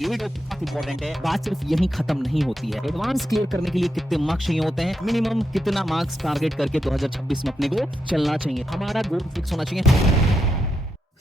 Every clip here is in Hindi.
ये वीडियो बहुत इंपॉर्टेंट है। बात सिर्फ यही खत्म नहीं होती है। एडवांस क्लियर करने के लिए कितने मार्क्स चाहिए होते हैं, मिनिमम कितना मार्क्स टारगेट करके 2026 में अपने को चलना चाहिए, हमारा गोल फिक्स होना चाहिए।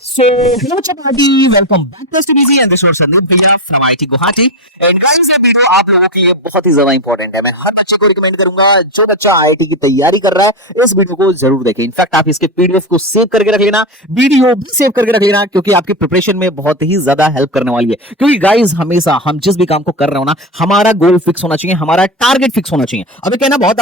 So, hello everybody, welcome back to STBZ and this is Sandeep Bhaiya from IIT Guwahati. And guys, ये वीडियो आप लोगों के लिए बहुत ही ज्यादा इंपॉर्टेंट है। मैं हर बच्चे को रिकमेंड करूंगा, जो बच्चा IIT की तैयारी कर रहा है इस वीडियो को जरूर देखें। इनफैक्ट आप इसके पीडीएफ को सेव करके रख लेना, वीडियो भी सेव करके रख लेना, क्योंकि आपकी प्रिपरेशन में बहुत ही ज्यादा हेल्प करने वाली है। क्योंकि गाइज हमेशा हम जिस भी काम को कर रहे हो ना, हमारा गोल फिक्स होना चाहिए, हमारा टारगेट फिक्स होना चाहिए। अभी कहना बहुत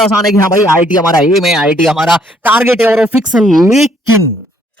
आसान है कि हाँ भाई IIT हमारा एम है, IIT हमारा टारगेट है और फिक्स है, लेकिन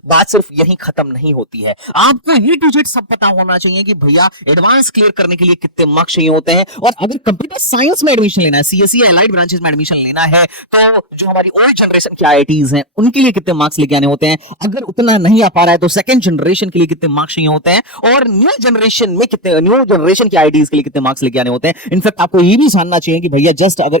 बात सिर्फ यही खत्म नहीं होती है। आपको ये टू जेड सब पता होना चाहिए कि भैया एडवांस क्लियर करने के लिए कितने मार्क्स चाहिए होते हैं, और अगर कंप्यूटर साइंस में एडमिशन लेना है, सीएसई एलाइड ब्रांचेस में एडमिशन लेना है, तो जो हमारी ओल्ड जनरेशन की आईआईटीज हैं उनके लिए कितने मार्क्स लेके आने होते हैं। अगर उतना नहीं आ पा रहा है तो सेकंड जनरेशन के लिए कितने मार्क्स चाहिए होते हैं, और न्यू जनरेशन की आईआईटीज के लिए कितने मार्क्स लेके आने होते हैं। इनफैक्ट आपको ये भी जानना चाहिए कि भैया जस्ट अगर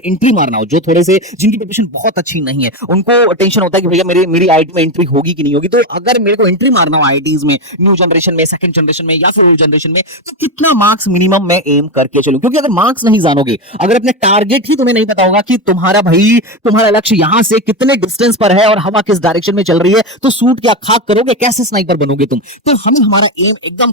एंट्री मारना हो, जो थोड़े से जिनकी प्रिपरेशन बहुत अच्छी नहीं है, उनको टेंशन होता है कि भैया मेरी आईआईटी में एंट्री होगी कि नहीं होगी, तो अगर मेरे को एंट्री मारना हो आईआईटीज में, न्यू जनरेशन में, सेकंड जनरेशन में या फिर ओल्ड जनरेशन में, तो कितना मार्क्स मिनिमम मैं एम करके चलूं। क्योंकि अगर मार्क्स नहीं जानोगे, अगर अपने टारगेट ही तुम्हें नहीं पता होगा कि तुम्हारा लक्ष्य यहां से कितने डिस्टेंस पर है और हवा किस डायरेक्शन में चल रही है, तो सूट क्या खाक करोगे, कैसे स्नाइपर बनोगे तुम। तो हमें हमारा एम एकदम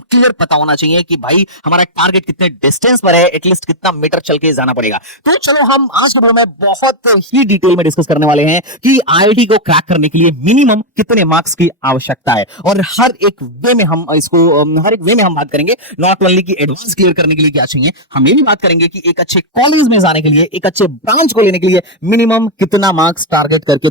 क्लियर पता होना चाहिए कि भाई हमारा टारगेट कितने डिस्टेंस पर है, एटलीस्ट कितना मीटर चल के जाना पड़ेगा। तो चलो हम आज के वीडियो में बहुत ही डिटेल में डिस्कस करने वाले हैं कि आईआईटी को क्रैक करने के लिए मिनिमम कितने मार्क्स की आवश्यकता है, और हर एक वे में हम बात करेंगे। नॉट ओनली कि एडवांस क्लियर करने के लिए क्या चाहिए, हम ये भी बात करेंगे कि एक अच्छे कॉलेज में जाने के लिए, एक अच्छे ब्रांच को लेने के लिए मिनिमम कितना मार्क्स टारगेट करके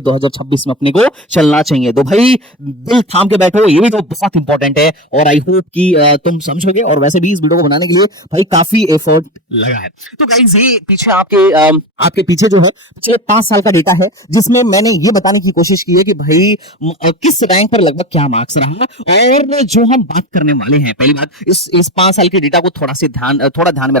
2026 में अपने को चलना चाहिए। तो भाई दिल थाम के बैठो, ये भी तो बहुत इंपॉर्टेंट है और आई होप कि तुम समझोगे। और वैसे भी इस वीडियो को बनाने के लिए भाई काफी एफर्ट लगा है। तो गाइस ये पीछे आपके पीछे जो है पिछले 5 साल का डेटा है, जिसमें मैंने ये बताने की कोशिश की है कि भाई किस रैंक पर लगभग क्या मार्क्स रहा। और जो हम बात करने वाले हैं, पहली बात इस 5 साल के डेटा को थोड़ा ध्यान में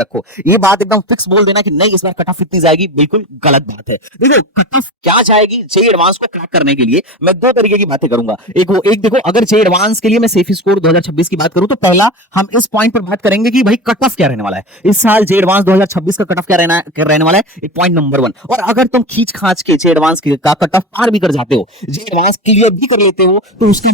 रखो। ये बात एकदम फिक्स बोल देना कि नहीं इस बार कट ऑफ इतनी जाएगी, बिल्कुल गलत बात है। देखो कट ऑफ क्या जाएगी, जेईई एडवांस को क्रैक करने के लिए मैं 2 तरीके की बातें करूंगा। एक देखो, अगर जेईई एडवांस के लिए मैं सेफ स्कोर 2026 की बात करूं, तो पहला हम इस पॉइंट पर बात करेंगे कि भाई कट ऑफ क्या रहने वाला है इस साल। जेईई एडवांस 2026 का कट ऑफ क्या रहने वाला है, पॉइंट नंबर 1। और अगर तुम खींच खांच के जेईई एडवांस का कट ऑफ पार भी कर जाते हो, जेईई एडवांस क्लियर भी कर लेते हो, तो उसका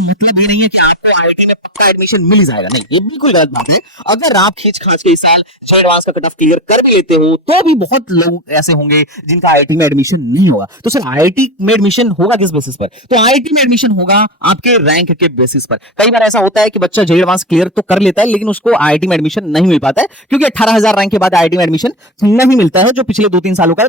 मतलब ये नहीं है कि आपको आईआईटी में पक्का एडमिशन मिल ही जाएगा। नहीं, ये बिल्कुल गलत बात है। अगर आप खींच खांच के इस साल जेईई एडवांस का कट ऑफ क्लियर कर भी लेते हो, तो भी बहुत लोग ऐसे होंगे जिनका आईआईटी में एडमिशन नहीं होगा। तो सर आईआईटी में एडमिशन होगा किस बेसिस पर? तो आईआईटी में एडमिशन होगा आपके रैंक के बेसिस पर। कई बार ऐसा होता है कि बच्चा जेईई एडवांस क्लियर तो कर लेता है, लेकिन उसको आईआईटी में एडमिशन नहीं मिल पाता है, क्योंकि 18,000 रैंक के बाद आईआईटी में एडमिशन नहीं मिलता है। जो पिछले 2-3 सालों का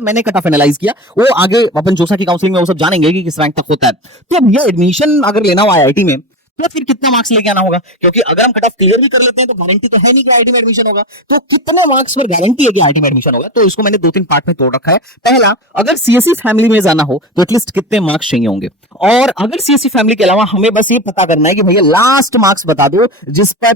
मैंने कट ऑफ एनालाइज किया, वो आगे अपन जोसा की काउंसलिंग में वो सब जानेंगे कि किस रैंक तक होता है। तो भैया एडमिशन अगर लेना हो आईआईटी में, तो फिर कितना मार्क्स लेके आना होगा? क्योंकि अगर हम कट ऑफ क्लियर भी कर लेते हैं तो गारंटी तो है नहीं कि आईआईटी में एडमिशन होगा। तो कितने मार्क्स पर गारंटी है कि आईआईटी में एडमिशन होगा? तो इसको मैंने 2-3 पार्ट में तोड़ रखा है। पहला, अगर सीएसई फैमिली में जाना हो तो एटलीस्ट कितने मार्क्स चाहिए होंगे। और अगर सीएसई फैमिली के अलावा हमें बस ये पता करना है कि भैया लास्ट मार्क्स बता दो जिस पर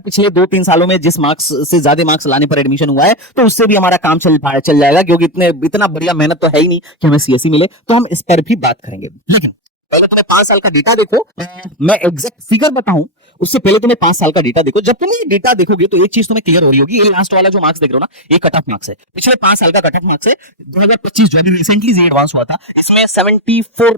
पिछले 2-3 सालों में जिस मार्क्स से ज्यादा मार्क्स लाने पर एडमिशन हुआ है, तो उससे भी हमारा काम चल जाएगा। क्योंकि इतना बढ़िया मेहनत तो है ही नहीं कि हमें सीएसई मिले, तो हम इस पर भी बात करेंगे। लेकिन पहले तुम्हें 5 साल का डेटा देखो, मैं एग्जैक्ट फिगर बताऊं उससे पहले तुम्हें 5 साल का डेटा देखो। जब तुम ये डेटा देखोगे तो एक चीज तुम्हें क्लियर हो रही होगी, ये लास्ट वाला जो मार्क्स देख रहे हो ना, ये कट ऑफ मार्क्स है। पिछले 5 साल का कट ऑफ मार्क्स है। 2025 जो अभी रिसेंटली जेईई एडवांस हुआ था, इसमें 74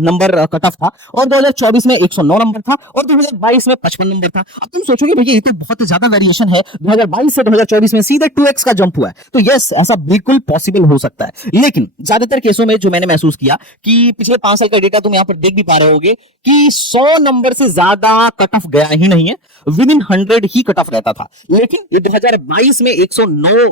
नंबर कट ऑफ था, और 2024 में 109 नंबर था, और 2022 में 55 नंबर था। अब तुम सोचोगे भैया ये तो बहुत ज्यादा वेरिएशन है, 2022 से 2024 में सीधे 2x का जंप हुआ है। तो यस, ऐसा बिल्कुल पॉसिबल हो सकता है। लेकिन ज्यादातर केसों में जो मैंने महसूस किया कि पिछले 5 साल का डेटा तुम यहां पर देख भी पा रहे होगे कि 100 नंबर से ज्यादा कट ऑफ गया ही नहीं है, with in 100 he cut off रहता था। लेकिन ये 2022 में 109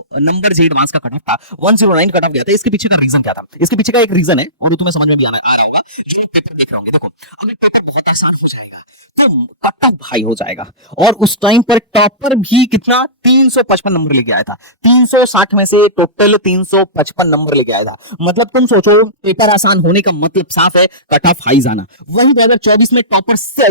नंबर जेईई एडवांस का कट ऑफ था, 109 कट ऑफ गया था। इसके पीछे का रीजन क्या था? इसके पीछे का एक रीजन है, और तुम्हें समझ में भी आ रहा होगा। जो पेपर देख रहे होंगे, देखो अगर पेपर बहुत आसान हो जाएगा तो कट ऑफ हाई हो जाएगा। और उस टाइम पर टॉपर भी कितना 355 नंबर लेके आया था। 360 में से टोटल 355 नंबर लेके आया था। मतलब तुम सोचो, पेपर आसान होने का मतलब साफ है कट ऑफ हाई जाना। वही 2024 में टॉपर से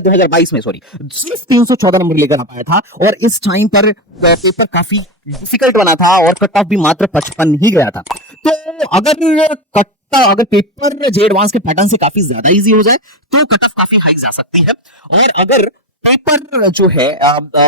2022 में सिर्फ 314 नंबर लेकर आ पाया था, और इस टाइम पर पेपर काफी डिफिकल्ट बना था और कट ऑफ भी मात्र 55 ही गया था। तो अगर पेपर जेईई एडवांस के पैटर्न से काफी ज्यादा इजी हो जाए तो कट ऑफ काफी हाई जा सकती है। और अगर पेपर जो है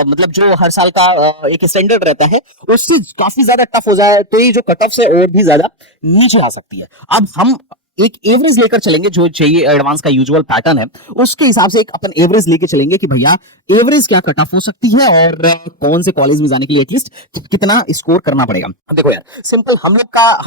मतलब जो हर साल का एक स्टैंडर्ड रहता है उससे काफी ज्यादा टफ हो जाए तो ये जो कट ऑफ है और भी ज्यादा नीचे आ सकती है। अब हम एक एवरेज लेकर चलेंगे, जो जेईई एडवांस का यूजुअल पैटर्न है उसके हिसाब से एक अपन एवरेज लेके चलेंगे कि भैया एवरेज क्या कट ऑफ हो सकती है और कौन से कॉलेज में जाने के लिए एटलीस्ट कितना स्कोर करना पड़ेगा। अब देखो यार, सिंपल हम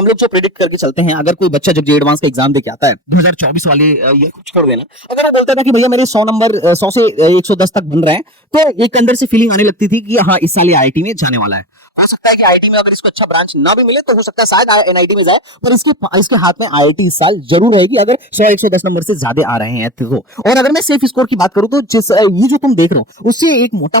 लोग जो प्रेडिक्ट करके चलते हैं, अगर कोई बच्चा जब जेईई एडवांस का एग्जाम देके आता है 2024 वाले ये कुछ छोड़ देना, अगर वो बोलता था कि भैया मेरे 100 नंबर 100 से 110 तक बन रहे हैं, तो एक अंदर से फीलिंग आने लगती थी कि हाँ इस साल ये आईआईटी में जाने वाला है। हो सकता है कि आईआईटी में अगर इसको अच्छा ब्रांच ना भी मिले तो हो सकता है शायद एनआईटी में जाए, पर इसके हाथ में आईआईटी इस साल जरूर रहेगी अगर 100-110 नंबर से ज्यादा आ रहे हैं तो। और अगर मैं सेफ स्कोर की बात करूं तो ये जो तुम देख रहे हो उससे एक मोटा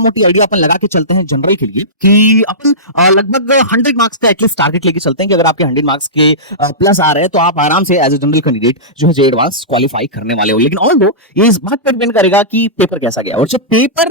मोटी आइडिया अपन लगा के चलते हैं जनरल के लिए कि अपन लगभग 100 मार्क्स का एटलीस्ट टारगेट लेके चलते हैं कि अगर आपके 100 मार्क्स के प्लस आ रहे हैं तो आप आराम से एज ए जनरल कैंडिडेट जो है जेईई एडवांस क्वालिफाई करने वाले हो। लेकिन ऑल्दो ये इस बात पर डिपेंड करेगा कि पेपर कैसा गया, और जब पेपर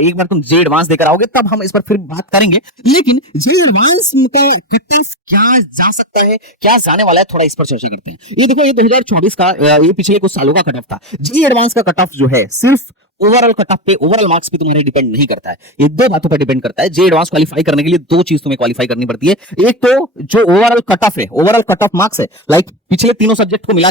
एक बार तुम जेईई एडवांस देकर आओगे तब हम इस पर फिर बात करेंगे। लेकिन जेईई एडवांस का कट ऑफ क्या जा सकता है, क्या जाने वाला है, थोड़ा इस पर चर्चा करते हैं। ये देखो, ये 2024 का ये पिछले कुछ सालों का कट ऑफ था। जेईई एडवांस का कट ऑफ जो है सिर्फ ओवरऑल कट ऑफ पे, ओवरऑल मार्क्स पे तुम्हारे डिपेंड नहीं करता है, ये दो बातों पर डिपेंड करता है। जेईई एडवांस क्वालिफाई करने के लिए दो चीज तुम्हें क्वालिफाई करनी पड़ती है। एक तो जो ओवरऑल कट ऑफ है, ओवरऑल कट ऑफ मार्क्स है, लाइक पिछले तीनों सब्जेक्ट को मिला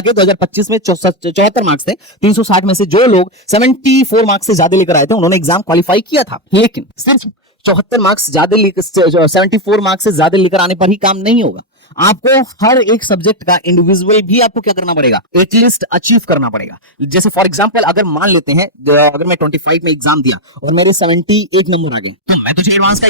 के 2025 में 74 मार्क्स थे, 360 में से जो लोग 74 मार्क्स से ज्यादा लेकर आए थे उन्होंने एग्जाम क्वालिफाई किया था। लेकिन सिर्फ 74 मार्क्स ज्यादा 74 मार्क्स से ज्यादा लेकर आने पर ही काम नहीं होगा, आपको हर एक सब्जेक्ट का इंडिविजुअल भी आपको क्या करना पड़ेगा, एटलीस्ट अचीव करना पड़ेगा। जैसे फॉर एग्जांपल अगर मान लेते हैं अगर मैं 25 में एग्जाम दिया और मेरे 78 नंबर आ गए तो मैं तो जेईई एडवांस का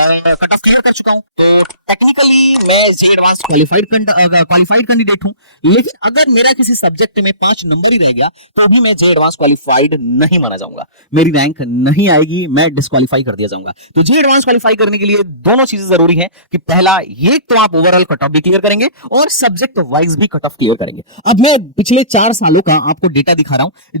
कट ऑफ क्लियर कर चुका हूं, तो टेक्निकली मैं जेईई एडवांस क्वालिफाइड कैंडिडेट हूं। लेकिन अगर मेरा किसी सब्जेक्ट में 5 नंबर ही रह गया तो अभी मैं जेईई एडवांस क्वालिफाइड नहीं माना जाऊंगा, मेरी रैंक नहीं आएगी, मैं डिस्क्वालीफाई कर दिया जाऊंगा। तो जेईई एडवांस क्वालिफाई करने के लिए दोनों चीजें जरूरी है कि पहला ये तो आप ओवरऑल कट ऑफ क्लियर करेंगे और सब्जेक्ट वाइज भी कट ऑफ क्लियर करेंगे। अब मैं पिछले 4 सालों का आपको डेटा दिखा रहा हूं,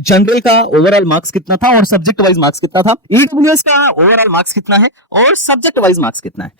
जनरल का ओवरऑल मार्क्स कितना था और सब्जेक्ट वाइज मार्क्स कितना था, ईडब्ल्यूएस का ओवरऑल मार्क्स कितना है और सब्जेक्ट वाइज मार्क्स कितना है,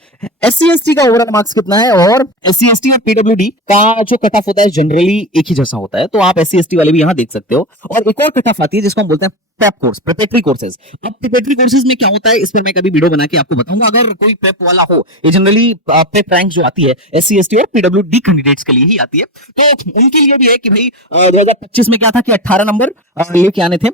एससी एसटी का ओवरऑल मार्क्स कितना है, और एससी एसटी और पीडब्ल्यूडी का जो कट ऑफ होता है जनरली एक ही जैसा होता है, तो आप एससी एसटी वाले भी यहां देख सकते हो। और एक और कट ऑफ आती है जिसको हम बोलते हैं प्रेप कोर्स, प्रिपरेटरी कोर्सेज। अब प्रिपरेटरी कोर्सेज में क्या होता है इस पर मैं कभी वीडियो बना के आपको बताऊंगा, अगर कोई प्रेप वाला हो। ये जनरली प्रेप रैंक जो आती है एससी एसटी और पीडब्ल्यूडी कैंडिडेट्स के लिए ही आती है, तो उनके लिए भी है कि भाई 2025 में क्या था कि 18 नंबर लेके आने थे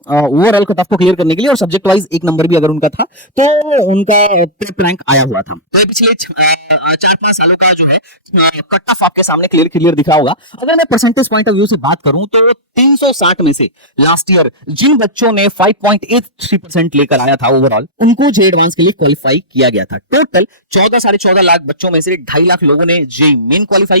ओवरऑल कट ऑफ को क्लियर करने के लिए, और सब्जेक्ट वाइज एक नंबर भी अगर उनका था तो उनका प्रेप रैंक आया हुआ था। तो ये पिछले 4-5 सालों का जो है कट ऑफ आपके सामने क्लियर दिखा होगा। अगर मैं परसेंटेज पॉइंट ऑफ व्यू से बात करूं तो 360 में से लास्ट ईयर जिन बच्चों ने 5.83% लेकर आया था ओवरऑल, उनको जेईई एडवांस के लिए क्वालिफाई किया गया था। टोटल 14-14.5 लाख बच्चों में से 2.5 लाख लोगों ने जेईई मेन क्वालिफाई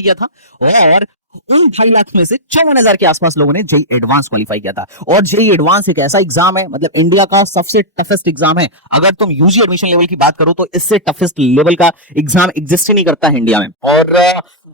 किया था, और उन 2.5 लाख में से 54,000 के आसपास लोगों ने जेईई एडवांस क्वालिफाई किया था। और जेईई एडवांस एक ऐसा एग्जाम है, मतलब इंडिया का सबसे टफेस्ट एग्जाम है। अगर तुम यूजी एडमिशन लेवल की बात करो तो इससे टफेस्ट लेवल का एग्जाम एग्जिस्ट ही नहीं करता है इंडिया में। और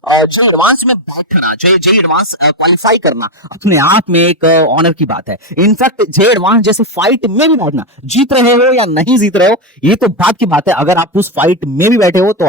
जेईई एडवांस में बैठना, जेईई एडवांस क्वालिफाई करना अपने आप में एक ऑनर की बात है। इनफैक्ट जेईई एडवांस जैसे फाइट में भी बैठना, जीत रहे हो या नहीं जीत रहे हो ये तो बात की बात है, अगर आप उस फाइट में भी बैठे हो तो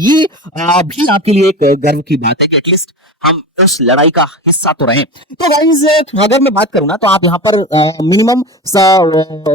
ये भी आपके लिए एक गर्व की बात है कि एटलीस्ट हम उस लड़ाई का हिस्सा तो रहे। तो गाइस अगर मैं बात करूं ना तो आप यहां पर मिनिमम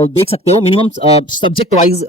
देख सकते हो, मिनिमम सब्जेक्ट वाइज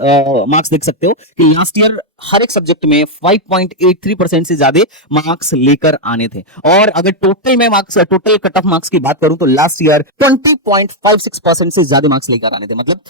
मार्क्स देख सकते हो कि लास्ट ईयर हर एक सब्जेक्ट में 5.83% से ज्यादा मार्क्स लेकर आने थे। और अगर टोटल में marks, total cut off marks की बात करूं तो लास्ट ईयर 20.56% से ज्यादा मार्क्स लेकर आने थे। मतलब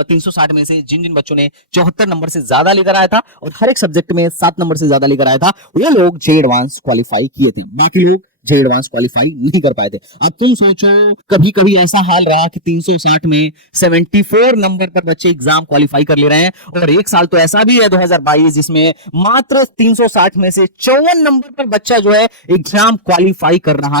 360 में से जिन जिन बच्चों ने 74 नंबर से ज्यादा लेकर आया था और हर एक सब्जेक्ट में 7 नंबर से ज्यादा लेकर आया था, वो लोग जेईई एडवांस क्वालिफाई किए थे, बाकी लोग जेईई एडवांस क्वालिफाई नहीं कर पाए थे। अब तुम सोचो कभी कभी ऐसा हाल रहा कि 360 में 74 नंबर पर बच्चे एग्जाम क्वालिफाई कर ले रहे हैं, और एक साल तो ऐसा भी है 2022 जिसमें मात्र 360 में से 54 नंबर पर बच्चा जो है एग्जाम क्वालिफाई कर रहा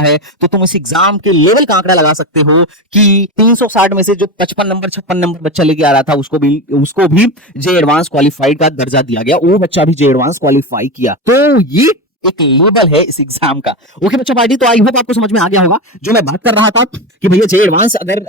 है। तो तुम इस एग्जाम के लेवल का आंकड़ा लगा सकते हो कि 360 में से जो 55 नंबर 56 नंबर बच्चा लेके आ रहा था उसको भी जेईई एडवांस क्वालिफाइड का दर्जा दिया गया, वो बच्चा भी जेईई एडवांस क्वालिफाई किया। तो ये एक लेवल है इस एग्जाम का। ओके बच्चा पार्टी, तो आई होप आपको समझ में आ गया होगा जो मैं बात कर रहा था कि भैया जेईई एडवांस, अगर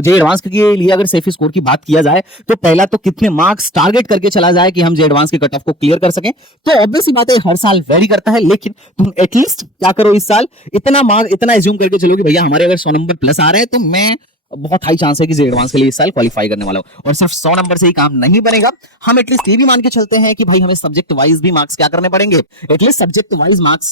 जेईई एडवांस के लिए अगर सेफ स्कोर की बात किया जाए तो पहला तो कितने मार्क्स टारगेट करके चला जाए कि हम जेईई एडवांस के कट ऑफ को क्लियर कर सकें। तो ऑब्वियस बात है हर साल वेरी करता है, लेकिन तुम एटलीस्ट क्या करो इस साल इतना एज्यूम करके चलो कि भैया हमारे अगर 100 नंबर प्लस आ रहे हैं तो मैं बहुत हाई चांस है कि जे एडवांस के लिए इस साल क्वालिफाई करने वाला हो। और सिर्फ 100 नंबर से ही काम नहीं बनेगा, हम एटलीस्ट ये भी मान के चलते हैं कि भाई हमें सब्जेक्ट वाइज भी मार्क्स क्या करने पड़ेंगे, at least subject wise marks,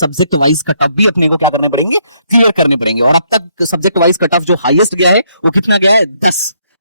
subject wise cut off भी अपने को क्या करने पड़ेंगे, क्लियर करने पड़ेंगे। और अब तक सब्जेक्ट वाइज कट ऑफ जो हाईएस्ट गया है वो कितना गया है,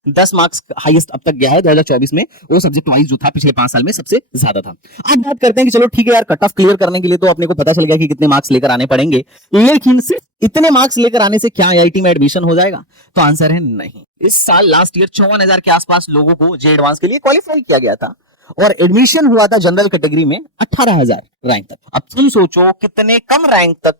10 मार्क्स हाईएस्ट अब तक गया है 2024 में, वो सब्जेक्ट वाइज जो था पिछले 5 साल में सबसे ज्यादा था। अब बात करते हैं कि चलो ठीक है यार, कट ऑफ क्लियर करने के लिए तो अपने को पता चल गया कि कितने मार्क्स लेकर आने पड़ेंगे, लेकिन सिर्फ इतने मार्क्स लेकर आने से क्या आईआईटी में एडमिशन हो जाएगा? तो आंसर है नहीं। इस साल लास्ट ईयर 54,000 के आसपास लोगों को जे एडवांस के लिए क्वालिफाई किया गया था और एडमिशन हुआ था जनरल कैटेगरी में 18,000 रैंक तक। अब तुम सोचो कितने कम रैंक तक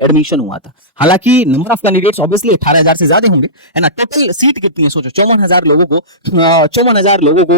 एडमिशन हुआ था। हालांकि नंबर ऑफ कैंडिडेट्स ऑब्वियसली 18,000 से ज्यादा होंगे, है ना। टोटल सीट कितनी है सोचो, 54,000 लोगों को, 54,000 लोगों को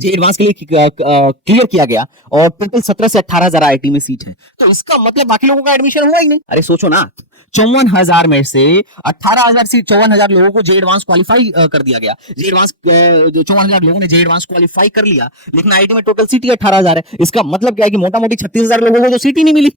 जे एडवांस के लिए क्लियर किया गया और टोटल 17 से 18,000 आईआईटी में सीट है। तो इसका मतलब बाकी लोगों का एडमिशन हुआ ही नहीं। अरे सोचो ना, 54,000 में से 18,000 सीट, 54,000 लोगों को जे एडवांस क्वालिफाई कर दिया गया। जे एडवांस 54,000 लोगों ने जे एडवांस क्वालिफाई कर लिया, लेकिन आईआईटी में टोटल सीट ही 18,000 है। इसका मतलब क्या है कि मोटा मोटी 36,000 लोगों को तो सीट ही नहीं मिली।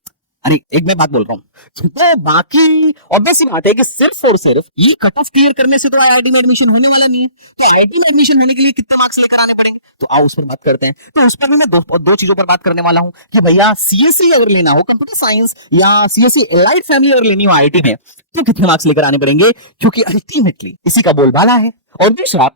अरे एक मैं बात बोल रहा हूं, तो बाकी ऑब्वियस सी बात है कि सिर्फ और सिर्फ ये कट ऑफ क्लियर करने से तो आईआईटी में एडमिशन होने वाला नहीं है। तो आईआईटी में एडमिशन होने के लिए कितने मार्क्स लेकर आने पड़ेंगे, तो आओ उस पर बात करते हैं। तो उस पर भी मैं दो चीजों पर बात करने वाला हूं कि भैया सीएससी अगर लेना हो, कंप्यूटर साइंस या सीएससी एलाइड फैमिली अगर लेनी हो आईआईटी में, तो कितने मार्क्स लेकर आने पड़ेंगे, क्योंकि अल्टीमेटली इसी का बोलबाला है। और दूसरा,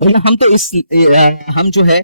भैया हम तो हम जो है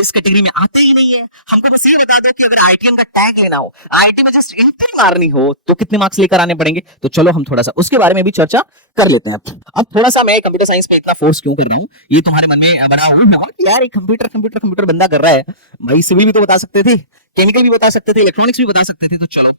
इस कैटेगरी में आते ही नहीं है। हमको बस ये बता दो कि अगर आईआईटीएम का टैग लेना हो, आईआईटी में जस्ट एंट्री मारनी हो, तो कितने मार्क्स लेकर आने पड़ेंगे। तो चलो हम थोड़ा सा उसके बारे में भी चर्चा कर लेते हैं। अब थोड़ा सा मैं कंप्यूटर साइंस पे इतना फोर्स क्यों कर रहा हूँ, ये तुम्हारे मन में बना हुआ कि यार एक कंप्यूटर बंदा कर रहा है, भाई सिविल भी तो बता सकते थे, केमिकल भी बता सकते थे, इलेक्ट्रॉनिक्स भी बता सकते थे। तो चलो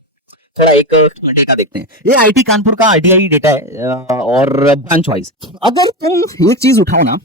थोड़ा एक डेटा देखते हैं। ये आईटी कानपुर का आरटीआई डेटा है और ब्रांच वाइज अगर तुम एक चीज उठाओ ना,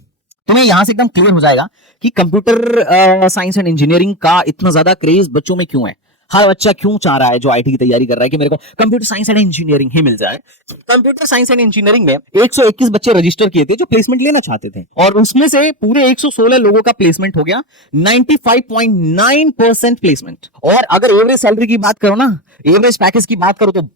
तुम्हें यहां से एकदम क्लियर हो जाएगा कि कंप्यूटर साइंस एंड इंजीनियरिंग का इतना ज्यादा क्रेज बच्चों में क्यों है। हर बच्चा क्यों चाह रहा है जो आईटी की तैयारी कर रहा है कि मेरे को कंप्यूटर साइंस एंड इंजीनियरिंग ही मिल जाए। कंप्यूटर साइंस एंड इंजीनियरिंग में 121 बच्चे रजिस्टर किए थे जो प्लेसमेंट लेना चाहते थे, और उसमें से पूरे 116 लोगों का प्लेसमेंट हो गया, 95.9% प्लेसमेंट। और अगर एवरेज सैलरी की बात करो ना, एवरेज पैकेज की बात करो तो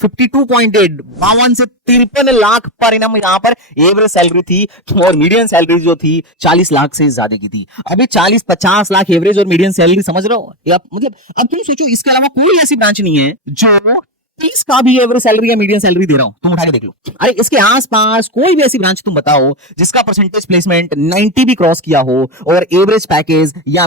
52.8, 52 से 53 लाख पर इनम यहाँ पर एवरेज सैलरी थी, और मीडियन सैलरी जो थी 40 लाख से ज्यादा की थी। अभी 40-50 लाख एवरेज और मीडियन सैलरी, समझ रहे हो या मतलब। अब तुम सोचो इसके अलावा कोई ऐसी ब्रांच नहीं है जो 30 का भी एवरेज सैलरी या मीडियम सैलरी दे रहा हूं, तुम उठा के देख लो। अरे इसके आसपास कोई भी ऐसी ब्रांच तुम बताओ जिसका परसेंटेज प्लेसमेंट 90 भी क्रॉस किया हो और एवरेज पैकेज या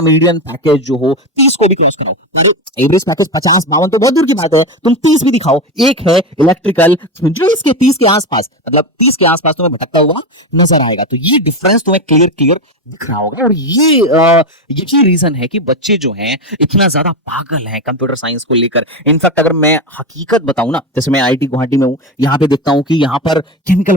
मीडियम पैकेज जो हो 30 को भी क्रॉस कराओ। अरे एवरेज पैकेज 50-52 तो बहुत दूर की बात है, तुम 30 भी दिखाओ। एक है इलेक्ट्रिकल जो इसके 30 के आसपास, मतलब 30 के आसपास तुम्हें भटकता हुआ नजर आएगा। तो ये डिफरेंस तुम्हें क्लियर दिख रहा होगा, और यही रीजन है कि बच्चे जो हैं इतना ज्यादा पागल हैं कंप्यूटर साइंस को लेकर। इनफैक्ट अगर मैं हकीकत बताऊं ना, जैसे मैं आईआईटी गुवाहाटी में हूं, यहां पे देखता हूं कि यहां पर केमिकल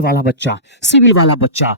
वाला बच्चा, सिविल वाला बच्चा,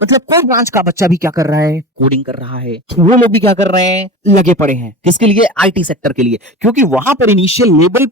मतलब कोई ब्रांच का बच्चा भी क्या कर रहा है, कोडिंग कर रहा है। वो लोग भी क्या कर रहे हैं, लगे पड़े हैं किसके लिए, आईटी सेक्टर के लिए, क्योंकि वहां पर इनिशियल लेवल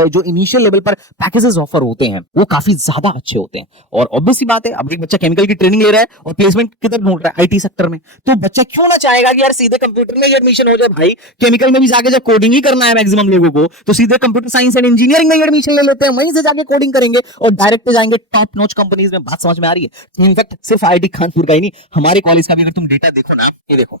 पर पैकेजेस ऑफर होते हैं वो काफी ज्यादा अच्छे होते हैं। और ऑब्वियसली बात है, अब एक बच्चा केमिकल की ट्रेनिंग ले रहा है और प्लेसमेंट किधर ढूंढ रहा है, आईटी सेक्टर में, तो बच्चा क्यों ना चाहेगा कि यार सीधे कंप्यूटर में ही एडमिशन हो जाए। भाई केमिकल में भी जाके जब कोडिंग ही करना है मैक्सिमम लोगों को, तो सीधे कंप्यूटर साइंस एंड इंजीनियरिंग में एडमिशन ले लेते हैं, वहीं से जाके कोडिंग करेंगे और डायरेक्ट जाएंगे टॉप नॉच कंपनीज में। बात समझ में आ रही है। इनफैक्ट सिर्फ आईआईटी कानपुर का ही नहीं, हमारे कॉलेज का भी अगर तुम डेटा देखो ना, ये देखो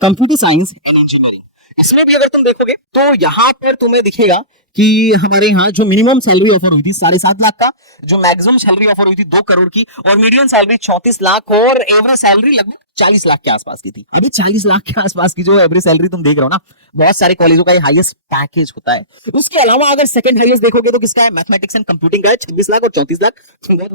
कंप्यूटर साइंस एंड इंजीनियरिंग, इसमें भी अगर तुम देखोगे तो यहां पर तुम्हें दिखेगा कि हमारे यहाँ जो मिनिमम सैलरी ऑफर हुई थी 7.5 लाख का, जो मैक्सिमम सैलरी ऑफर हुई थी 2 करोड़ की, और मीडियम सैलरी 34 लाख और एवरेज सैलरी लगभग 40 लाख के आसपास की थी। अभी 40 लाख के आसपास की जो एवरेज सैलरी तुम देख रहे हो ना, बहुत सारे कॉलेजों का ये हाईएस्ट पैकेज होता है। उसके अलावा अगर सेकंड हाईएस्ट देखोगे तो किसका है, मैथमेटिक्स एंड कंप्यूटिंग का है, 26 लाख और 34 लाख, बहुत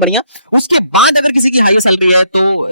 बढ़िया। उसके बाद अगर किसी की हाईएस्ट सैलरी है तो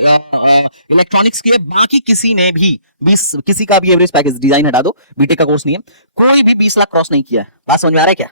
इलेक्ट्रॉनिक्स की है। बाकी किसी ने भी किसी का भी एवरेज पैकेज, डिजाइन हटा दो, बीटेक का कोर्स नहीं है, कोई भी 20 लाख क्रॉस नहीं किया है। बात समझ में आ रहा है क्या?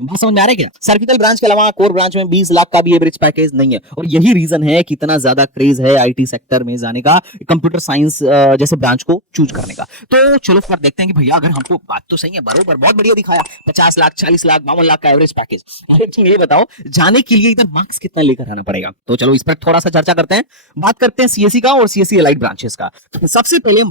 बात समझ में आ रहा है क्या? सर्किटल ब्रांच के अलावा कोर ब्रांच में 20 लाख का भी एवरेज पैकेज नहीं है। और यही रीजन है कि इतना ज्यादा क्रेज है आईटी सेक्टर में जाने का, कंप्यूटर साइंस जैसे ब्रांच को चूज करने का। तो चलो फिर देखते हैं कि भैया अगर हमको, बात तो सही है, बरोबर बहुत बढ़िया दिखाया, 50 लाख, 40 लाख, 52 लाख का एवरेज पैकेज। अरे तुम ये बताओ जाने के लिए इधर मार्क्स कितना लेकर आना पड़ेगा। तो चलो इस पर थोड़ा सा चर्चा करते हैं। बात करते हैं सीएससी का और सीएससी एलाइड ब्रांचेस का। सबसे पहले हम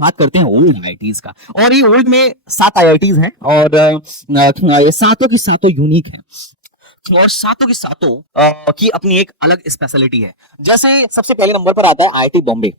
बात करते हैं ओल्ड आईआईटीज का, और ये ओल्ड में 7 आईआईटीज हैं और 7 की 7 यूनिक है। और सातों की सातों की अपनी एक अलग स्पेशलिटी है। जैसे सबसे पहले नंबर पर आता है आईआईटी बॉम्बे,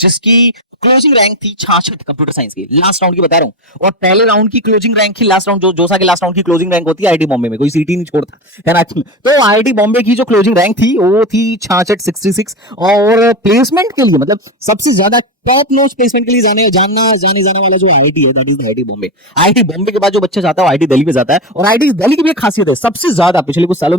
जिसकी क्लोजिंग रैंक थी 66 कंप्यूटर साइंस की, लास्ट राउंड की बता रहा हूं। और पहले राउंड की क्लोजिंग रैंक थी, लास्ट राउंड जो जोसा के लास्ट राउंड की क्लोजिंग रैंक होती है आईआईटी बॉम्बे में, कोई सीटी नहीं छोड़ता है ना। तो आईआईटी बॉम्बे की जो क्लोजिंग रैंक थी वो थी 66 और प्लेसमेंट के लिए मतलब सबसे ज्यादा टॉप नॉच प्लेसमेंट के लिए जाने जाने वाला जो आईआईटी है that is IIT Bombay. IIT Bombay के बाद जो बच्चा जाता है आईआईटी दिल्ली में जाता है। और आईआईटी दिल्ली की भी एक खासियत है, सबसे ज्यादा पिछले कुछ सालों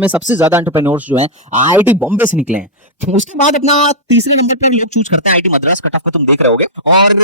में सबसे ज्यादा एंटरप्रेन्योर्स जो हैं आईआईटी बॉम्बे से निकले हैं। उसके बाद अपना तीसरे नंबर पर लोग चूज करते हैं आईआईटी मद्रास, कट ऑफ में तुम देख रहे होगे। और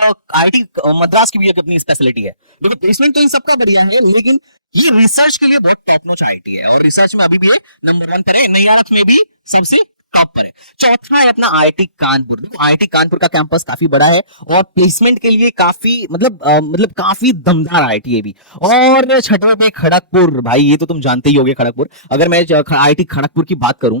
आईआईटी मद्रास की भी एक अपनी स्पेशलिटी है। देखो प्लेसमेंट तो इन सबका बढ़िया है, लेकिन ये रिसर्च के लिए बहुत टॉप नॉच आईआईटी है और रिसर्च में अभी भी ये नंबर 1 पर है, नैयारख में भी सबसे टॉप पर है। चौथा है अपना आईआईटी कानपुर। देखो आईआईटी कानपुर का कैंपस काफी बड़ा है और प्लेसमेंट के लिए काफी मतलब काफी दमदार आईआईटी है भी। और छठवा पे खड़गपुर, भाई ये तो तुम जानते ही होगे खड़गपुर। अगर मैं आईआईटी खड़गपुर की बात करूं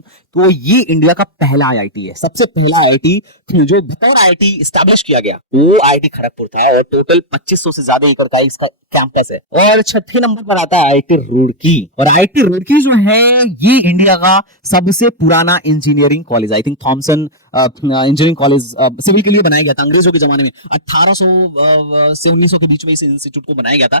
तो ये इंडिया का पहला आईआईटी है, सबसे पहला आईआईटी जो बतौर आईआईटी एस्टैब्लिश किया गया वो आईआईटी खड़गपुर था और टोटल 2500 से ज्यादा एकड़ का इसका कैंपस है। और छठे नंबर पर आता है आईआईटी रुड़की। और आईआईटी रुड़की जो है ये इंडिया का सबसे पुराना engineering college, I think Thomson engineering college civil के लिए बनाया गया था अंग्रेजों के जमाने में, 1800 से 1900 के बीच में इस इंस्टीट्यूट को बनाया गया था।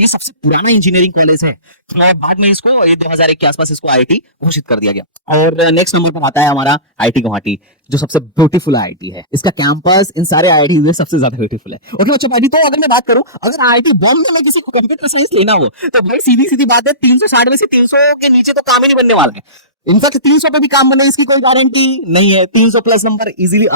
ये सबसे पुराना इंजीनियरिंग कॉलेज है और बाद में इसको 2001 के आसपास इसको आईआईटी घोषित कर दिया गया। और नेक्स्ट नंबर पर आता है हमारा आईआईटी गुवाहाटी, जो सबसे ब्यूटीफुल आईआईटी है। इसका कैंपस इन सारे आईआईटी में सबसे ज्यादा ब्यूटीफुल है। ओके बच्चों, तो अगर मैं बात करूं, अगर आईआईटी बॉम्बे में किसी को कंप्यूटर साइंस लेना हो तो भाई सीधी सीधी बात है 360 में से 300 के नीचे तो काम ही नहीं बनने वाला है। इनफैक्ट 300 पे भी काम बने इसकी कोई गारंटी नहीं है। 300 प्लस नंबर इजीली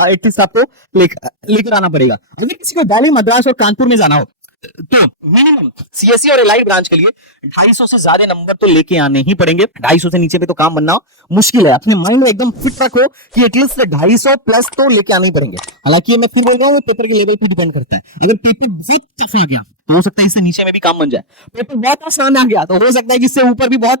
एटलीस्ट आपको लेकर आना पड़ेगा। अगर किसी को दिल्ली, मद्रास और कानपुर में जाना हो तो मिनिमम सीएससी और एलाइड ब्रांच के लिए 250 से ज्यादा नंबर तो लेके आने ही पड़ेंगे। 250 से नीचे पे तो काम बनना मुश्किल है। अपने माइंड में एकदम फिट रखो कि एटलीस्ट 250 प्लस तो लेके आने ही पड़ेंगे। हालांकि मैं फिर बोल रहा हूँ पेपर के लेवल पे डिपेंड करता है। अगर पेपर बहुत टफ आ गया तो हो सकता है इससे नीचे में भी काम बन जाए। पेपर बहुत आसान आ गया तो हो सकता है कि इससे ऊपर भी बहुत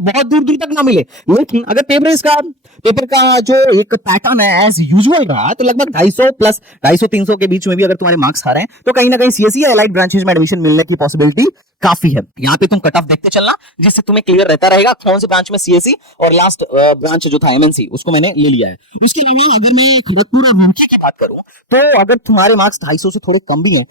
बहुत दूर दूर तक ना मिले। लेकिन अगर पेपर का जो एक पैटर्न है एज यूजुअल रहा तो लगभग 250 प्लस 250-300 के बीच में भी अगर तुम्हारे मार्क्स आ रहे हैं तो कहीं ना कहीं सीएससी या एलाइड ब्रांचेज में एडमिशन मिलने की पॉसिबिलिटी काफी है। यहाँ पे तुम कट ऑफ देखते चलना जिससे तुम्हें क्लियर रहता रहेगा कौन से ब्रांच में सीएससी और लास्ट ब्रांच जो था एमएनसी उसको मैंने ले लिया है। इसके अलावा अगर मैं खड़गपुर और रूड़की की बात करूं तो अगर तुम्हारे मार्क्स 250 से थोड़े कम भी हैं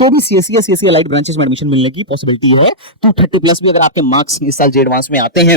तो भी सीएससी या सीएससी एलाइड ब्रांचेज में एडमिशन मिलने की पॉसिबिलिटी है। तो 30 प्लस भी अगर आपके मार्क्स इस साल जे एडवांस में आते हैं,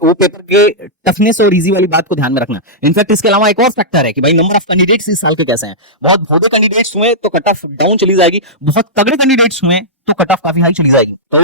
वो पेपर के टफनेस और इजी वाली बात को ध्यान में रखना। इनफैक्ट इसके अलावा एक और फैक्टर है कि भाई नंबर ऑफ कैंडिडेट्स इस साल के कैसे हैं। बहुत भोदे कैंडिडेट्स हुए तो कट ऑफ डाउन चली जाएगी, बहुत तगड़े कैंडिडेट्स हुए तो कट ऑफ काफी हाई चली जाएगी। तो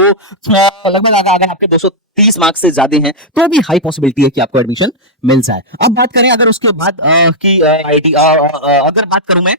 लगभग अगर आपके 230 मार्क्स से ज्यादा हैं तो भी हाई पॉसिबिलिटी है कि आपको एडमिशन मिल जाए। अब बात करें अगर उसके बाद की आईआईटी, अगर बात करूं मैं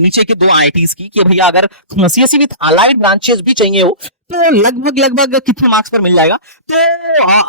नीचे के दो आईआईटीज की कि भैया अगर सीएससी विद अलाइड ब्रांचेस भी चाहिए हो तो लगभग कितने मार्क्स पर मिल जाएगा। तो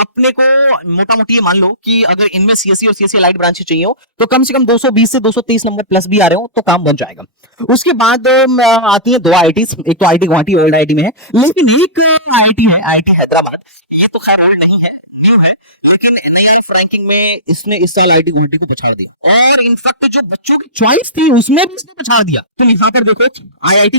अपने को मोटा मोटी ये मान लो कि अगर इनमें सीएससी और सीएससी एलाइड ब्रांचेस चाहिए हो तो कम से कम 220 से 230 नंबर प्लस भी आ रहे हो तो काम बन जाएगा। उसके बाद आती है दो आईआईटीज, एक तो आईआईटी गुवाहाटी ओल्ड आईआईटी में है, लेकिन एक आईआईटी है आईआईटी हैदराबाद। ये तो खैर ओल्ड नहीं है, न्यू है, लेकिन नई रैंकिंग में इसने इस साल आईआईटी गुवाहाटी को पछाड़ दिया और इनफैक्ट जो बच्चों की चॉइस थी उसमें भी इसने पछाड़ दिया। तो यहाँ पर देखो आईआईटी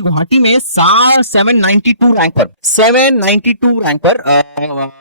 गुवाहाटी में 792 रैंक पर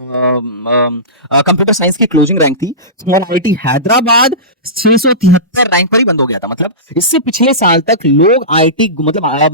कंप्यूटर साइंस की क्लोजिंग रैंक थी और आईआईटी हैदराबाद 673 रैंक पर ही बंद हो गया था। मतलब इससे पिछले साल तक लोग आईआईटी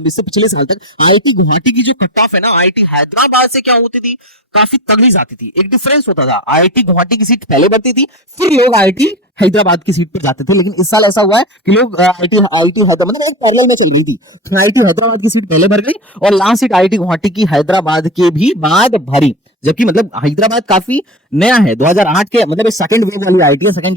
इससे पिछले साल तक आईआईटी गुवाहाटी की जो कट ऑफ है ना आईआईटी हैदराबाद से क्या होती थी, काफी तगड़ी जाती थी। एक डिफरेंस होता था, आईआईटी गुवाहाटी की सीट पहले बढ़ती थी फिर लोग आईआईटी हैदराबाद की सीट पर जाते थे। लेकिन इस साल ऐसा हुआ है कि लोग आईआईटी हैदराबाद मतलब एक पैरेलल में चल रही थी, आईआईटी हैदराबाद की सीट पहले भर गई और लास्ट सीट आईआईटी गुवाहाटी की हैदराबाद के भी बाद भरी। जबकि मतलब हैदराबाद काफी नया है, 2008 के मतलब सेकंड वेव वाली आईआईटी है, सेकंड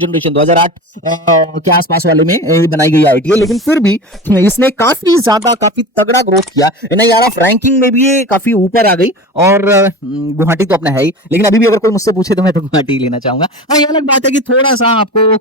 जनरेशन 2008 के आसपास वाले में बनाई गई आईआईटी है। लेकिन फिर भी इसने काफी ज्यादा काफी तगड़ा ग्रोथ किया। एनआईआरएफ रैंकिंग में भी ये काफी ऊपर आ गई और गुवाहाटी तो अपना है ही, लेकिन अभी भी अगर कोई मुझसे पूछे तो मैं तो गुवाहाटी लेना चाहूंगा। हाँ, ये अलग बात है कि थोड़ा सा आपको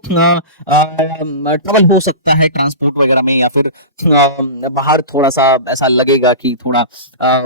ट्रबल हो सकता है ट्रांसपोर्ट वगैरह में या फिर बाहर थोड़ा सा ऐसा लगेगा कि थोड़ा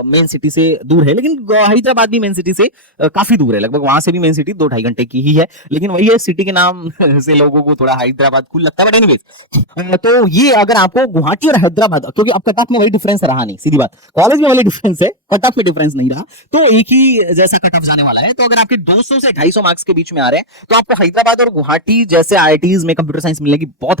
मेन सिटी से दूर है, लेकिन हैदराबाद भी मेन सिटी से काफी दूर है, लगभग वहां से भी मेन सिटी सिटी 2-2.5 घंटे की ही है, लेकिन वही है सिटी के नाम से लोगों को थोड़ा हैदराबाद कूल लगता है, बट एनीवेज तो ये अगर आपको गुवाहाटी और हैदराबाद, क्योंकि अब कट ऑफ में वही डिफरेंस रहा नहीं, सीधी बात, कॉलेज में वही डिफरेंस है, कट ऑफ में डिफरेंस नहीं रहा, तो एक ही जैसा कट ऑफ जाने वाला है। तो अगर आपके 200 से 250 मार्क्स के बीच में आ रहे हैं तो आपको हैदराबाद और गुवाहाटी जैसे आईआईटीज में कंप्यूटर साइंस मिलने की बहुत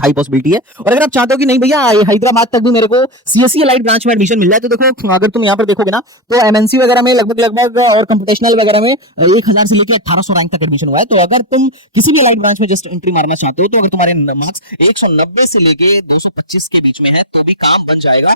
हाई पॉसिबिलिटी है। और अगर आप चाहते हो कि नहीं भैया हैदराबाद तक भी मेरे को सीएससी लाइट ब्रांच में एडमिशन मिल जाए, तो देखो अगर तुम यहाँ पर देखोगे ना तो एमएनसी वगैरह में लगभग और कंप्यूटेशनल वगैरह में 1000 से लेकर 1800 रैंक तक एडमिशन हुआ है। तो अगर तुम किसी भी लाइट ब्रांच में जस्ट एंट्री मारना चाहते हो, तो अगर तुम्हारे मार्क्स 190 से लेके 225 के बीच में है तो भी काम बन जाएगा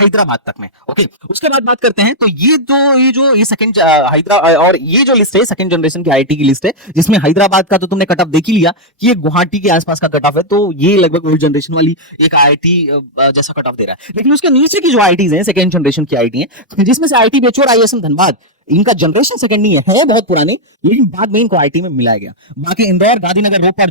हैदराबाद तक में। ओके, उसके बाद बात करते हैं, तो ये सेकंड हैदराबाद और ये जो लिस्ट है सेकंड जनरेशन की आईआईटी की लिस्ट है, जिसमें हैदराबाद का तो तुमने कट ऑफ देख ही लिया कि ये गुवाहाटी के आसपास का कट ऑफ है, तो ये लगभग ओल्ड जनरेशन वाली एक आईआईटी जैसा कट ऑफ दे रहा है। लेकिन उसके नीचे की जो आईआईटीज हैं सेकंड जनरेशन की आईआईटी हैं, जिसमें से आईआईटी बेचोर आईएसएम धनबाद, इनका जनरेशन सेकंड नहीं है बहुत पुराने, लेकिन बाद में इनको आईआईटी में मिलाया गया। बाकी इंदौर, गांधीनगर, रोपड़,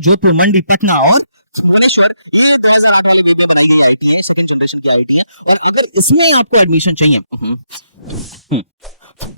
जोधपुर, मंडी, पटना और भुवनेश्वर, ये 10,000 वाली बनाई गई आईआईटी है, सेकंड जनरेशन की आईआईटी है। और अगर इसमें आपको एडमिशन चाहिए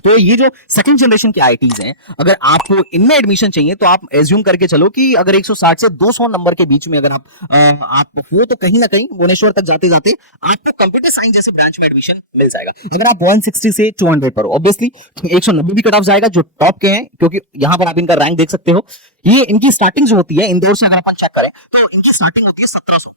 तो ये जो सेकंड जनरेशन की आईआईटीज हैं, अगर आपको इनमें एडमिशन चाहिए तो आप एज्यूम करके चलो कि अगर 160 से 200 नंबर के बीच में अगर आप हो तो कहीं ना कहीं भुवनेश्वर तक जाते जाते आपको कंप्यूटर साइंस जैसी ब्रांच में एडमिशन मिल जाएगा। अगर आप 160 से 200 पर हो, ऑब्वियसली 190 भी कट ऑफ जाएगा जो टॉप के हैं, क्योंकि यहां पर आप इनका रैंक देख सकते हो। ये इनकी स्टार्टिंग जो होती है इंदौर से, अगर अपन चेक करें तो इनकी स्टार्टिंग होती है 1700,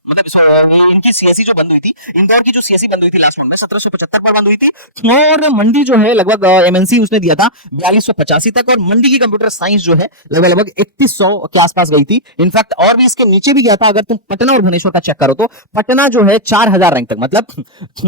मतलब इनकी सीएससी जो बंद हुई थी, इंदौर की जो सीएससी बंद हुई थी लास्ट राउंड में 1775 पर बंद हुई थी, और मंडी जो है लगभग एमएनसी उसने दिया था 4285 तक, और मंडी की कंप्यूटर साइंस जो है लगभग 3100 के आसपास गई थी। इनफैक्ट और भी इसके नीचे भी गया था। अगर तुम पटना और भुवनेश्वर का चेक करो तो पटना जो है 4000 रैंक तक, मतलब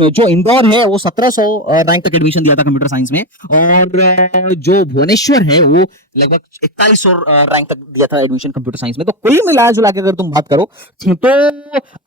जो इंदौर है वो 1700 रैंक तक एडमिशन दिया था कंप्यूटर साइंस में, और जो भुवनेश्वर है वो लगभग 4100 रैंक तक दिया था एडमिशन कंप्यूटर साइंस में। तो कुल मिला जुला के अगर तुम बात करो तो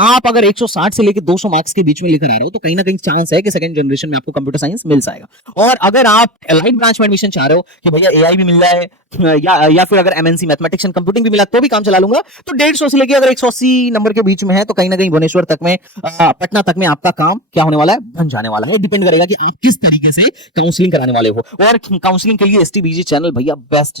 आप अगर 160 से लेकर 200 मार्क्स के बीच में लेकर आ रहे हो तो कहीं ना कहीं चांस है कि सेकंड जनरेशन में आपको कंप्यूटर साइंस मिल जाएगा। और अगर आप एलाइड ब्रांच में एडमिशन चाह रहे हो कि भैया एआई भी मिल जाए या फिर अगर एमएनसी मैथमेटिक्स एंड कंप्यूटिंग भी मिला तो भी काम चला लूंगा, तो 150 से लेकर अगर 180 नंबर के बीच में है तो कहीं ना कहीं भुवनेश्वर तक में, पटना तक में आपका काम क्या होने वाला है, बन जाने वाला है। डिपेंड करेगा कि आप किस तरीके से काउंसलिंग कराने वाले हो। और काउंसलिंग के लिए एसटीबीजी चैनल भैया बेस्ट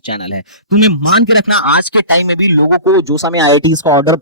चैनल है। तुम्हें मान के रखना आज के टाइम में भी लोगों को जोसा में आईआईटीज का ऑर्डर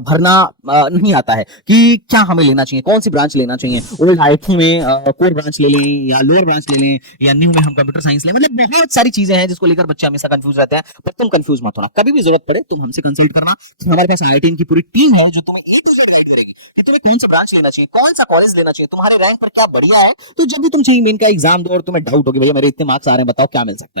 भरना नहीं आता है कि क्या हमें लेना चाहिए, कौन सी ब्रांच लेना चाहिए। ओल्ड आईआईटी में कोर ब्रांच ले लें या लोअर ब्रांच ले लें या न्यू में हम कंप्यूटर साइंस लें, मतलब बहुत सारी चीजें हैं जिसको लेकर बच्चे हमेशा कंफ्यूज रहते हैं। पर तुम कंफ्यूज मत होना, कभी भी जरूरत पड़े तुम हमसे कंसल्ट करना। हमारे पास आईआईटी की पूरी टीम है जो तुम्हें ए टू जेड गाइड करेगी कि तुम्हें कौन सा ब्रांच लेना चाहिए, कौन सा कॉलेज लेना चाहिए, तुम्हारे रैंक पर क्या बढ़िया है। तो जब भी तुम चाहिए मेन का एग्जाम दो और तुम्हें डाउट हो कि भैया मेरे इतने मार्क्स आ रहे हैं, बताओ क्या मिल सकता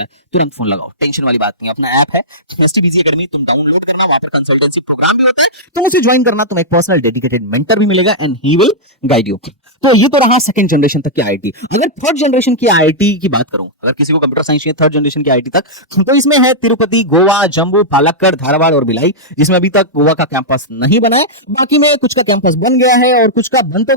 है, तुरंत फोन लगाओ, टेंशन वाली बात नहीं। अपना ऐप है एसटीबीजी एकेडमी, तुम डाउनलोड करना, वहां पर कंसल्टेंसी प्रोग्राम भी होता है, तुम उसे ज्वाइन करना, तुम्हें पर्सनल डेडिकेटेड मेंटर भी मिलेगा and he will guide you. तो ये तो रहा सेकंड जनरेशन तक की आईआईटी। अगर थर्ड जनरेशन की आईआईटी की बात करूं, अगर किसी को कंप्यूटर साइंस चाहिए थर्ड जनरेशन की आईआईटी तक, तो इसमें है तिरुपति, गोवा, जम्मू, पालक्कड़, धारवाड़ और भिलाई, जिसमें अभी तक गोवा का कैंपस नहीं बना है। बाकी में कुछ का कैंपस बन गया है और कुछ का बन तो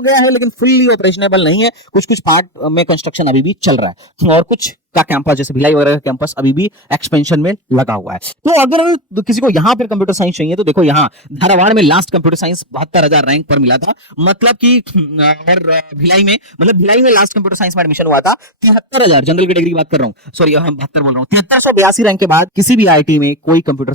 गया है लेकिन फुल्ली ऑपरेशनेबल नहीं है, कुछ पार्ट में कंस्ट्रक्शन अभी भी चल रहा है, और कुछ का कैंपस जैसे भिलाई वगैरह का कैंपस अभी भी एक्सपेंशन में लगा हुआ है। तो अगर किसी को यहां पर कंप्यूटर साइंस चाहिए तो देखो यहां धारवाड़ में लास्ट कंप्यूटर साइंस 72,000 रैंक पर मिला था, मतलब कि और भिलाई में लास्ट कंप्यूटर साइंस में एडमिशन हुआ था 73,000, जनरल कैटेगरी की बात कर रहा हूं, सॉरी 72 बोल रहा हूं, 7382 रैंक के बाद किसी भी आईआईटी में कोई कंप्यूटर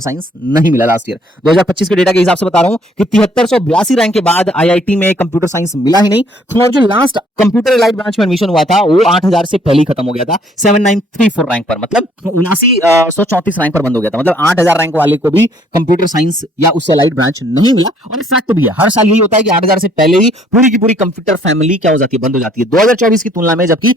साइंस नहीं मिला लास्ट ईयर। 2025 के डेटा के हिसाब से बता रहा हूं कि 7382 रैंक के बाद आईआईटी में कंप्यूटर साइंस मिला ही नहीं। और जो लास्ट कंप्यूटर एलाइड ब्रांच में एडमिशन हुआ था वो 8000 से पहले ही खत्म हो गया था, 7934 रैंक पर, मतलब 7934 रैंक पर बंद हो गया था। मतलब 8000 रैंक वाले को भी कंप्यूटर साइंस या उससे एलाइड ब्रांच नहीं मिला। और फैक्ट भी है, हर साल यही होता है कि 8000 से पहले ही पूरी की पूरी कंप्यूटर फैमिली क्या हो जाती है, बंद हो जाती है 2024 की तुलना में, जबकि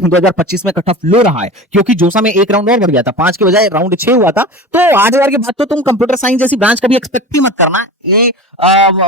2025 में कट ऑफ लो रहा है क्योंकि जोसा में एक राउंड और बढ़ गया था, 5 के बजाय राउंड 6 हुआ था। तो 8000 के बाद तो तुम कंप्यूटर साइंस जैसी ब्रांच कभी एक्सपेक्ट ही मत करना। ये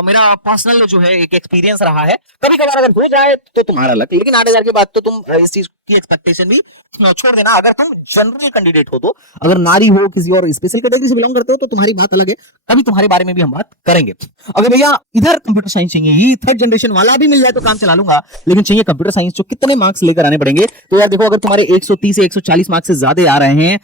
मेरा पर्सनल जो है एक एक्सपीरियंस रहा है, कभी कभार अगर हो जाए तो तुम्हारा लक, लेकिन 8000 के बाद तो तुम इस चीज की एक्सपेक्टेशन भी छोड़ देना। अगर तुम जनरल कैंडिडेट हो तो, अगर नारी हो, किसी और स्पेशल कैटेगरी से बिलोंग करते हो तो तुम्हारी बात अलग है, कभी तुम्हारे बारे में भी हम बात करेंगे। अगर भैया इधर कंप्यूटर साइंस चाहिए, ये थर्ड जनरेशन वाला भी मिल जाए तो काम चला लूंगा, लेकिन चाहिए कंप्यूटर साइंस, जो कितने मार्क्स लेकर आने पड़ेंगे। तो यार देखो, अगर तुम्हारे 130 से 140 मार्क्स से ज्यादा आ रहे हैं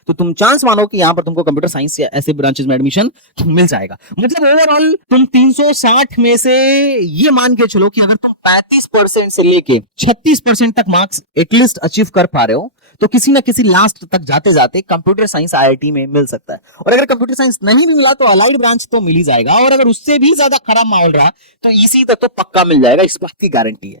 तो तुम चांस मानो कि यहां पर तुमको कंप्यूटर साइंस या ऐसे ब्रांचेस में एडमिशन मिल जाएगा। मतलब ओवरऑल तुम 360 में से ये मान के चलो कि अगर तुम 35% से लेके 36% तक मार्क्स एटलीस्ट अचीव कर पा रहे हो तो किसी ना किसी लास्ट तक जाते जाते कंप्यूटर साइंस आईआईटी में मिल सकता है। और अगर कंप्यूटर साइंस नहीं भी मिला तो अलाइड ब्रांच तो मिल ही जाएगा, और अगर उससे भी ज्यादा खराब माहौल रहा तो इसी तक तो पक्का मिल जाएगा, इस बात की गारंटी है।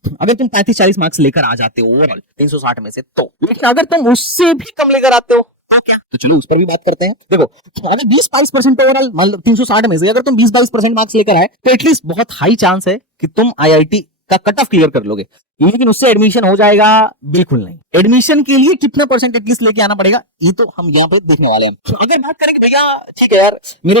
अगर तुम 35-40 मार्क्स लेकर आ जाते हो ओवरऑल 360 में से तो, लेकिन अगर तुम उससे भी कम लेकर आते हो तो चलो उस पर भी बात करते हैं। देखो अगर 20-22% ओवरऑल मतलब 360 में से अगर तुम 20-22% मार्क्स लेकर आए तो एटलीस्ट बहुत हाई चांस है कि तुम आईआईटी का कट ऑफ क्लियर कर लोगे, लेकिन उससे एडमिशन हो जाएगा बिल्कुल नहीं। एडमिशन के लिए कितना परसेंट एटलीस्ट लेके आना पड़ेगा ये तो हम यहाँ पे देखने वाले हैं। तो अगर बात करें कि भैया ठीक है यार मेरे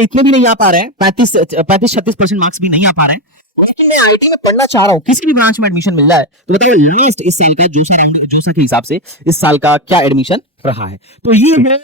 इतने भी नहीं आ पा रहे हैं, 35-36% मार्क्स भी नहीं आ पा रहे हैं, लेकिन मैं आईआईटी में पढ़ना चाह रहा हूँ, किसी भी ब्रांच में एडमिशन मिल रहा है, तो बताओ लास्ट इस साल का जोसा के हिसाब से इस साल का क्या एडमिशन रहा है। तो ये है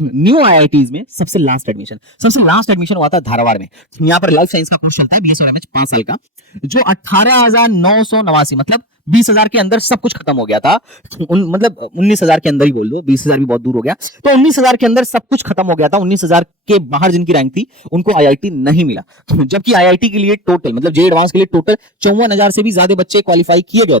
न्यू आईआईटीज में सबसे लास्ट एडमिशन हुआ था धारवाड़ में। यहाँ पर लाइफ साइंस का कोर्स चलता है बीएस और एमएच 5 साल का, जो 18,989 मतलब 20,000 के अंदर सब कुछ खत्म हो गया था। मतलब 19,000 के अंदर ही बोल दो, 20,000 भी बहुत दूर हो गया, तो 19,000 के अंदर सब कुछ खत्म हो गया था। 19,000 के बाहर जिनकी रैंक थी उनको आईआईटी नहीं मिला, जबकि आईआईटी के लिए टोटल मतलब जे एडवांस के लिए टोटल 54,000 से भी ज्यादा बच्चे क्वालिफाई किए गए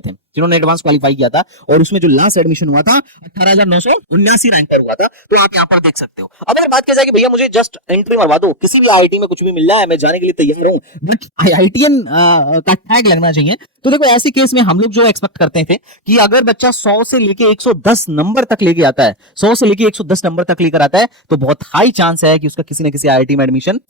थे जिन्होंने एडवांस क्वालिफाई किया था, और उसमें जो लास्ट एडमिशन हुआ था 18,979 रैंक पर हुआ था। तो आप यहाँ पर देख सकते हो। अब अगर बात की जाए कि भैया मुझे जस्ट एंट्री मरवा दो, किसी भी आईआईटी में कुछ भी मिल रहा है मैं जाने के लिए तैयार हूं, बट आईआईटीएन का टैग लगना चाहिए, तो देखो ऐसे केस में हम लोग जो एक्सपेक्ट करते थे कि अगर बच्चा 100 से लेके 110 नंबर तक लेके आता है, 100 से लेके 110 नंबर तक लेकर आता है, तो बहुत हाई चांस है कि उसका किसी ना किसी आईआईटी में एडमिशन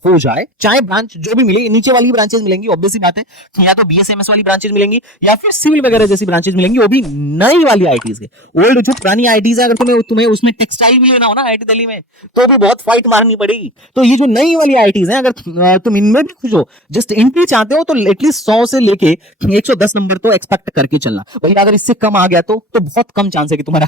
हो जाए। चाहे ब्रांच जो भी मिले, नीचे वाली ब्रांचेस मिलेंगी ऑब्वियस सी बात है, या तो बीएसएमएस वाली ब्रांचेस मिलेंगी या फिर सिविल वगैरह जैसी ब्रांचेस मिलेंगी, वो भी नई वाली आईआईटीज के। ओल्ड जो पुरानी आईआईटीज है अगर तुम्हें उसमें टेक्सटाइल भी लेना हो ना आईआईटी दिल्ली में, तो भी बहुत फाइट मारनी पड़ेगी। तो ये जो नई वाली आईआईटीज है अगर तुम इनमें भी खुश हो, जस्ट एंट्री चाहते हो, तो एटलीस्ट 100 से लेके 110 नंबर तो एक्सपेक्ट करके चलना। भाई अगर इससे कम आ गया तो बहुत कम चांस है कि तुम्हारा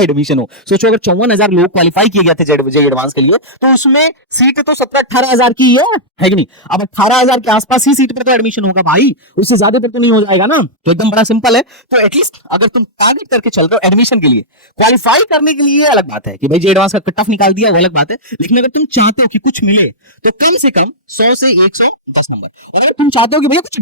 एडमिशन हो। सोचो अगर 54,000 लोग क्वालिफाई किए गए थे जे एडवांस के लिए, तो उसमें सीट तो 17-18,000 की है कि नहीं। अब 18,000 के आसपास ही सीट पर तो एडमिशन होगा भाई, उससे ज्यादा पर तो नहीं हो जाएगा ना। तो एकदम बड़ा सिंपल है। तो एटलीस्ट अगर तुम टारगेट करके चल रहे हो एडमिशन के लिए, क्वालिफाई करने के लिए अलग बात है कि भाई जे एडवांस का कट ऑफ निकाल दिया वो अलग बात है, लेकिन अगर तुम चाहते हो कि कुछ मिले तो कम से कम 100 से 110 नंबर, और अगर तुम चाहते हो कि भैया कुछ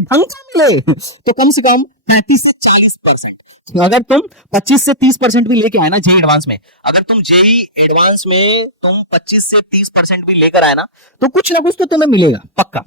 ढंग का मिले तो कम से कम 35 से 40%। अगर तुम 25 से 30% भी लेके आए ना जे एडवांस में, अगर तुम जेई एडवांस में तुम 25 से 30% भी लेकर आए ना, तो कुछ ना कुछ तो तुम्हें मिलेगा पक्का।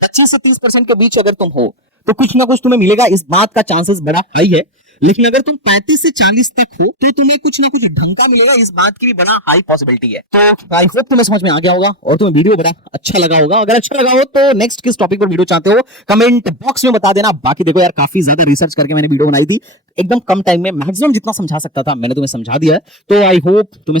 25 से 30% के बीच अगर तुम हो तो कुछ ना कुछ तुम्हें मिलेगा, इस बात का चांसेस बड़ा हाई है। लेकिन अगर तुम 35 से 40 तक हो तो तुम्हें कुछ ना कुछ ढंग का मिलेगा, इस बात की भी बड़ा हाई पॉसिबिलिटी है। तो आई होप तुम्हें समझ में आ गया होगा और तुम्हें वीडियो बड़ा अच्छा लगा होगा। अगर अच्छा लगा हो तो नेक्स्ट किस टॉपिक पर वीडियो चाहते हो कमेंट बॉक्स में बता देना। बाकी देखो यार काफी ज्यादा रिसर्च करके मैंने वीडियो बनाई थी, एकदम कम टाइम में मैक्सिमम जितना समझा सकता था मैंने तुम्हें समझा दिया है। तो आई होप तुम्हें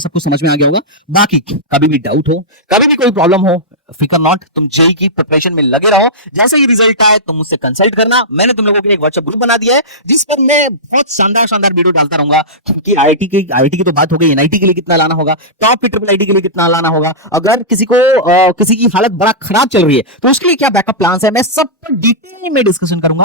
सब कुछ समझ में आ गया होगा। बाकी कभी भी डाउट हो, कभी भी कोई प्रॉब्लम हो, फिकर नॉट, तुम जेई की प्रिपरेशन में लगे रहो। जैसे ही रिजल्ट आए तुम मुझसे कंसल्ट करना। मैंने तुम लोगों के लिए एक व्हाट्सएप ग्रुप बना दिया है जिस पर मैं बहुत शानदार वीडियो डालता रहूंगा कि आईआईटी की तो बात हो गई, एनआईटी के लिए कितना लाना होगा, टॉप की ट्रिपल आईटी के लिए कितना लाना होगा, अगर किसी की हालत बड़ा खराब चल रही है तो उसके लिए क्या बैकअप प्लान है, मैं सब पर डिटेल में डिस्कशन करूंगा।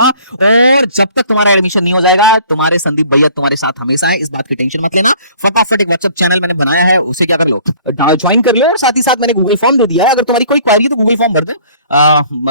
और जब तक तुम्हारा एडमिशन नहीं हो जाएगा तुम्हारे संदीप भैया तुम्हारे साथ हमेशा है, इस बात की टेंशन मत लेना। फटाफट एक व्हाट्सएप चैनल मैंने बनाया है, उसे क्या कर लो ज्वाइन कर लो, और साथ ही साथ मैंने गूगल फॉर्म दे दिया है। अगर तुम्हारी कोई क्वेरी है तो गूगल फॉर्म भर दो,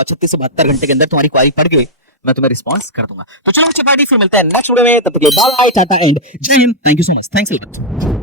36 से 72 घंटे के अंदर तुम्हारी क्वेरी पढ़ के मैं तुम्हें रिस्पॉन्स कर दूंगा। तो चलो चपाटी फिर मिलते हैं नेक्स्ट वीडियो में, तब तक के लिए बाय बाय टाटा एंड जय Hind. Thank you so much, thanks a lot.